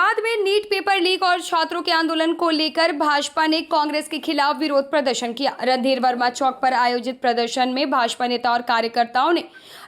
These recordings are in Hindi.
धनबाद में नीट पेपर लीक और छात्रों के आंदोलन को लेकर भाजपा ने कांग्रेस के खिलाफ विरोध प्रदर्शन किया। रणधीर वर्मा चौक पर आयोजित प्रदर्शन में भाजपा नेता और कार्यकर्ताओं ने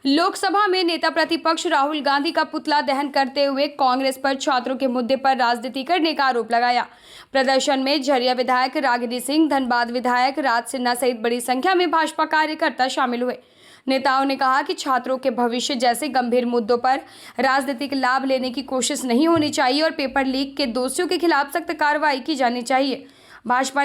लोकसभा में नेता प्रतिपक्ष राहुल गांधी का पुतला दहन करते हुए कांग्रेस पर छात्रों के मुद्दे पर राजनीति करने का आरोप लगाया। प्रदर्शन में झरिया विधायक रागिनी सिंह, धनबाद विधायक राज सिन्हा सहित बड़ी संख्या में भाजपा कार्यकर्ता शामिल हुए। नेताओं ने कहा कि छात्रों के भविष्य जैसे गंभीर मुद्दों पर राजनीतिक लाभ लेने की कोशिश नहीं होनी चाहिए और पेपर लीक के दोषियों के खिलाफ सख्त कार्रवाई की जानी चाहिए। भाजपा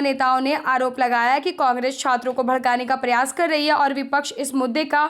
नेताओं ने आरोप लगाया कि कांग्रेस छात्रों को भड़काने का प्रयास कर रही है और विपक्ष इस मुद्दे का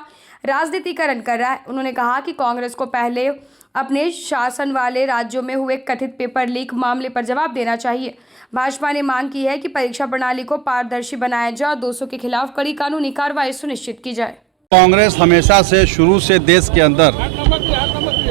राजनीतिकरण कर रहा है। उन्होंने कहा कि कांग्रेस को पहले अपने शासन वाले राज्यों में हुए कथित पेपर लीक मामले पर जवाब देना चाहिए। भाजपा ने मांग की है कि परीक्षा प्रणाली को पारदर्शी बनाया जाए और दोषियों के खिलाफ कड़ी कानूनी कार्रवाई सुनिश्चित की जाए। कांग्रेस हमेशा से शुरू से देश के अंदर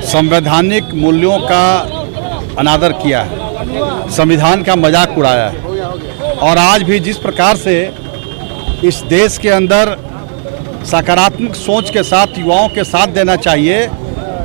संवैधानिक मूल्यों का अनादर किया है, संविधान का मजाक उड़ाया है और आज भी जिस प्रकार से इस देश के अंदर सकारात्मक सोच के साथ युवाओं के साथ देना चाहिए,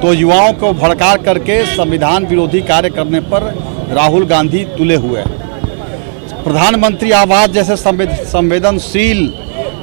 तो युवाओं को भड़का करके संविधान विरोधी कार्य करने पर राहुल गांधी तुले हुए हैं। प्रधानमंत्री आवास जैसे संवेदनशील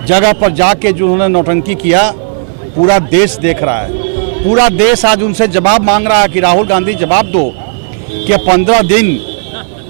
जगह पर जाके जो उन्होंने नौटंकी किया, पूरा देश देख रहा है। पूरा देश आज उनसे जवाब मांग रहा है कि राहुल गांधी जवाब दो कि 15 दिन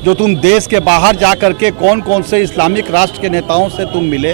जो तुम देश के बाहर जा कर के कौन कौन से इस्लामिक राष्ट्र के नेताओं से तुम मिले,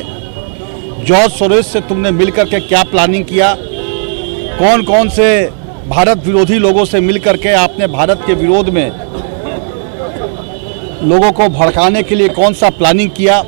जॉर्ज सोरोस से तुमने मिलकर के क्या प्लानिंग किया, कौन कौन से भारत विरोधी लोगों से मिलकर के आपने भारत के विरोध में लोगों को भड़काने के लिए कौन सा प्लानिंग किया।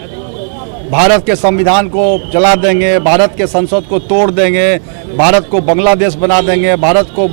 भारत के संविधान को जला देंगे, भारत के संसद को तोड़ देंगे, भारत को बांग्लादेश बना देंगे, भारत को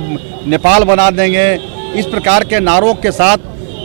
नेपाल बना देंगे, इस प्रकार के नारों के साथ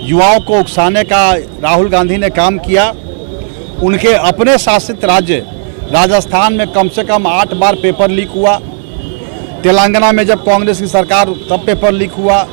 युवाओं को उकसाने का राहुल गांधी ने काम किया। उनके अपने शासित राज्य राजस्थान में कम से कम 8 बार पेपर लीक हुआ। तेलंगाना में जब कांग्रेस की सरकार तब पेपर लीक हुआ।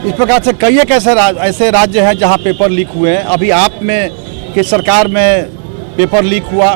इस प्रकार से कई एक ऐसे राज्य हैं जहां पेपर लीक हुए हैं। अभी आप में की सरकार में पेपर लीक हुआ।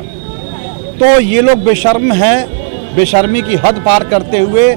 तो ये लोग बेशर्म हैं, बेशर्मी की हद पार करते हुए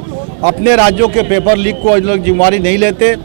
अपने राज्यों के पेपर लीक को लोग जिम्मेवारी नहीं लेते।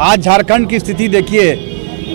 आज झारखंड की स्थिति देखिए,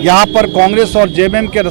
यहाँ पर कांग्रेस और जेएमएम के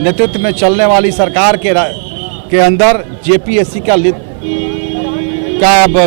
नेतृत्व में चलने वाली सरकार के अंदर जेपीएससी का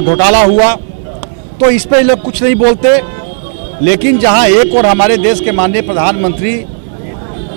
घोटाला हुआ, तो इस पर लोग कुछ नहीं बोलते। लेकिन जहाँ एक और हमारे देश के माननीय प्रधानमंत्री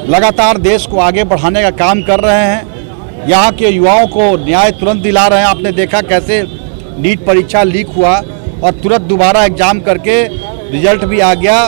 लगातार देश को आगे बढ़ाने का काम कर रहे हैं, यहाँ के युवाओं को न्याय तुरंत दिला रहे हैं। आपने देखा कैसे नीट परीक्षा लीक हुआ और तुरंत दोबारा एग्जाम करके रिजल्ट भी आ गया,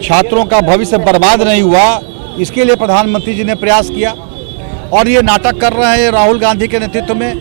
छात्रों का भविष्य बर्बाद नहीं हुआ। इसके लिए प्रधानमंत्री जी ने प्रयास किया और ये नाटक कर रहे हैं राहुल गांधी के नेतृत्व में।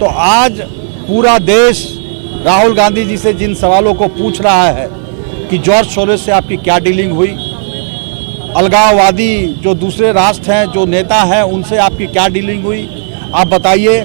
तो आज पूरा देश राहुल गांधी जी से जिन सवालों को पूछ रहा है कि जॉर्ज सोरोस से आपकी क्या डीलिंग हुई, अलगाववादी जो दूसरे राष्ट्र हैं, जो नेता हैं, उनसे आपकी क्या डीलिंग हुई, आप बताइए।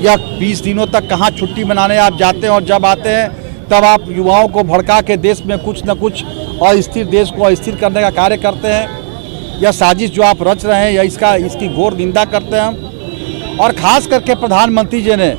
या 20 दिनों तक कहाँ छुट्टी मनाने आप जाते हैं और जब आते हैं तब आप युवाओं को भड़का के देश में कुछ न कुछ अस्थिर देश को अस्थिर करने का कार्य करते हैं। यह साजिश जो आप रच रहे हैं या इसकी घोर निंदा करते हैं हम। और ख़ास करके प्रधानमंत्री जी ने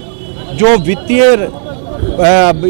जो वित्तीय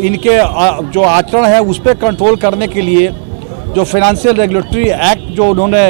इनके जो आचरण है उस पर कंट्रोल करने के लिए जो फाइनेंशियल रेगुलेटरी एक्ट जो उन्होंने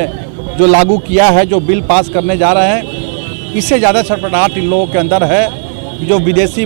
जो लागू किया है, जो बिल पास करने जा रहे हैं, इससे ज़्यादा छटपटाहट इन लोगों के अंदर है। जो विदेशी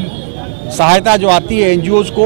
सहायता जो आती है एनजीओज़ को,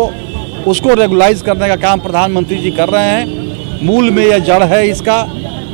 उसको रेगुलाइज करने का काम प्रधानमंत्री जी कर रहे हैं। मूल में यह जड़ है इसका,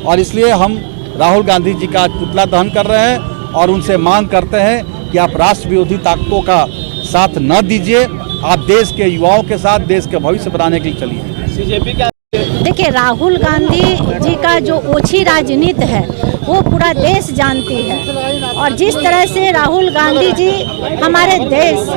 और इसलिए हम राहुल गांधी जी का पुतला दहन कर रहे हैं और उनसे मांग करते हैं कि आप राष्ट्र विरोधी ताकतों का साथ न दीजिए, आप देश के युवाओं के साथ देश के भविष्य बनाने के लिए चलिए। देखिए, राहुल गांधी जी का जो ओछी राजनीति है वो पूरा देश जानती है और जिस तरह से राहुल गांधी जी हमारे देश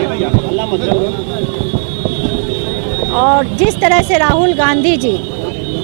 और जिस तरह से राहुल गांधी जी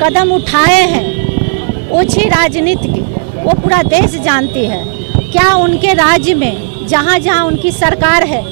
कदम उठाए हैं ओछी राजनीति की, वो पूरा देश जानती है। क्या उनके राज्य में जहाँ जहाँ उनकी सरकार है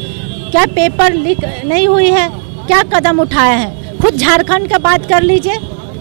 क्या पेपर लीक नहीं हुई है, क्या कदम उठाए हैं? खुद झारखंड का बात कर लीजिए,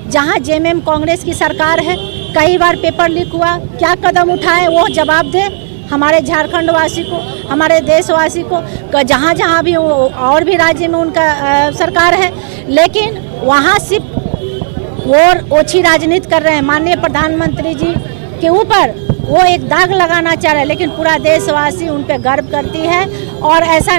जहाँ जेएमएम कांग्रेस की सरकार है, कई बार पेपर लीक हुआ, क्या कदम उठाए वो जवाब दे हमारे झारखंड वासी को, हमारे देशवासी को। जहाँ जहाँ भी और भी राज्य में उनका सरकार है, लेकिन वहाँ सिर्फ वो ओछी राजनीति कर रहे हैं। माननीय प्रधानमंत्री जी के ऊपर वो एक दाग लगाना चाह रहे हैं, लेकिन पूरा देशवासी उन पे गर्व करती है। और ऐसा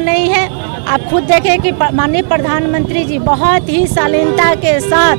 नहीं है, आप खुद देखें कि माननीय प्रधानमंत्री जी बहुत ही शालीनता के साथ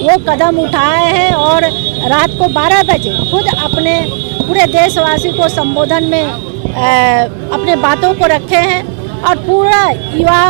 वो कदम उठाए हैं और रात को 12 बजे खुद अपने पूरे देशवासी को संबोधन में अपने बातों को रखे हैं और पूरा युवा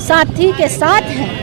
साथी के साथ हैं।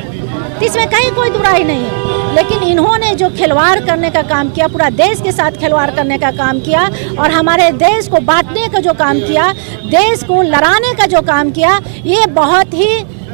तो इसमें कहीं कोई दुराई नहीं है, लेकिन इन्होंने जो खिलवाड़ करने का काम किया, पूरा देश के साथ खिलवाड़ करने का काम किया और हमारे देश को बांटने का जो काम किया, देश को लड़ाने का जो काम किया, ये बहुत ही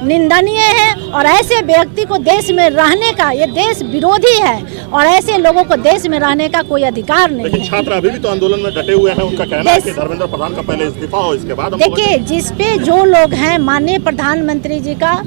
निंदनीय है। और ऐसे व्यक्ति को देश में रहने का, ये देश विरोधी है और ऐसे लोगों को देश में रहने का कोई अधिकार नहीं है। लेकिन छात्र अभी भी तो आंदोलन में डटे हुए हैं। उनका कहना है कि धर्मेंद्र प्रधान का पहले इस्तीफा हो, इसके बाद देखिए, जिसपे जो लोग हैं, माननीय प्रधानमंत्री जी का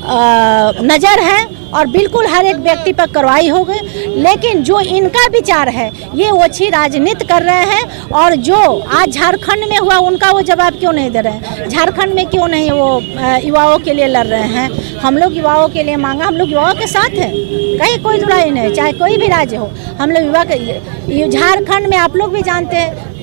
नज़र है और बिल्कुल हर एक व्यक्ति पर कार्रवाई होगी, लेकिन जो इनका विचार है ये ओछी राजनीति कर रहे हैं। और जो आज झारखंड में हुआ उनका वो जवाब क्यों नहीं दे रहे हैं? झारखंड में क्यों नहीं वो युवाओं के लिए लड़ रहे हैं? हम लोग युवाओं के लिए मांगा, हम लोग युवाओं के साथ हैं, कहीं कोई दुराई नहीं, चाहे कोई भी राज्य हो, हम लोग युवा के। झारखंड में आप लोग भी जानते हैं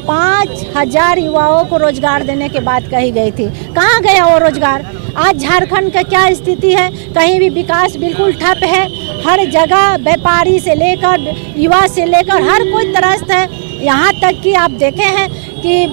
5000 युवाओं को रोजगार देने की बात कही गई थी, कहाँ गया वो रोजगार? आज झारखंड का क्या स्थिति है? कहीं भी विकास बिल्कुल ठप है। हर जगह व्यापारी से लेकर युवा से लेकर हर कोई त्रस्त है। यहाँ तक कि आप देखे हैं कि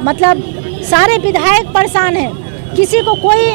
मतलब सारे विधायक परेशान हैं, किसी को कोई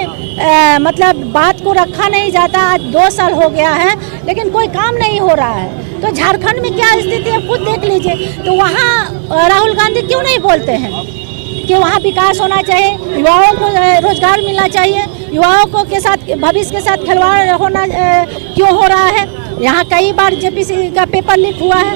मतलब बात को रखा नहीं जाता। आज 2 साल हो गया है लेकिन कोई काम नहीं हो रहा है। तो झारखंड में क्या स्थिति है खुद देख लीजिए। तो वहाँ राहुल गांधी क्यों नहीं बोलते हैं कि वहाँ विकास होना चाहिए, युवाओं को रोजगार मिलना चाहिए, युवाओं को के साथ भविष्य के साथ खिलवाड़ होना क्यों हो रहा है? यहाँ कई बार जेपीसी का पेपर लीक हुआ है।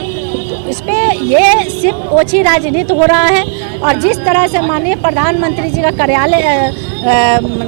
तो इस पे ये सिर्फ ओछी राजनीति हो रहा है। और जिस तरह से माननीय प्रधानमंत्री जी का कार्यालय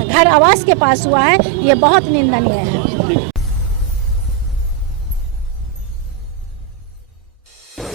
घर आवास के पास हुआ है, ये बहुत निंदनीय है।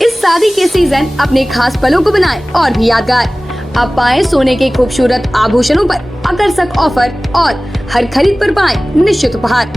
इस शादी के सीजन अपने खास पलों को बनाएं और भी यादगार। अब पाएं सोने के खूबसूरत आभूषणों पर आकर्षक ऑफर और हर खरीद पर पाएं निश्चित उपहार।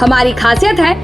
हमारी खासियत है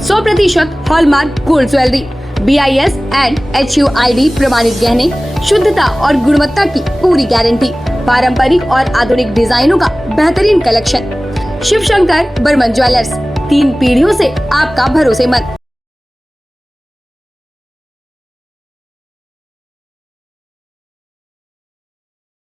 100% hallmark gold jewellery, BIS and HUID प्रमाणित गहने, शुद्धता और गुणवत्ता की पूरी गारंटी, पारंपरिक और आधुनिक डिजाइनों का बेहतरीन कलेक्शन। शिव शंकर बर्मन ज्वेलर्स, 3 पीढ़ियों से आपका भरोसेमंद।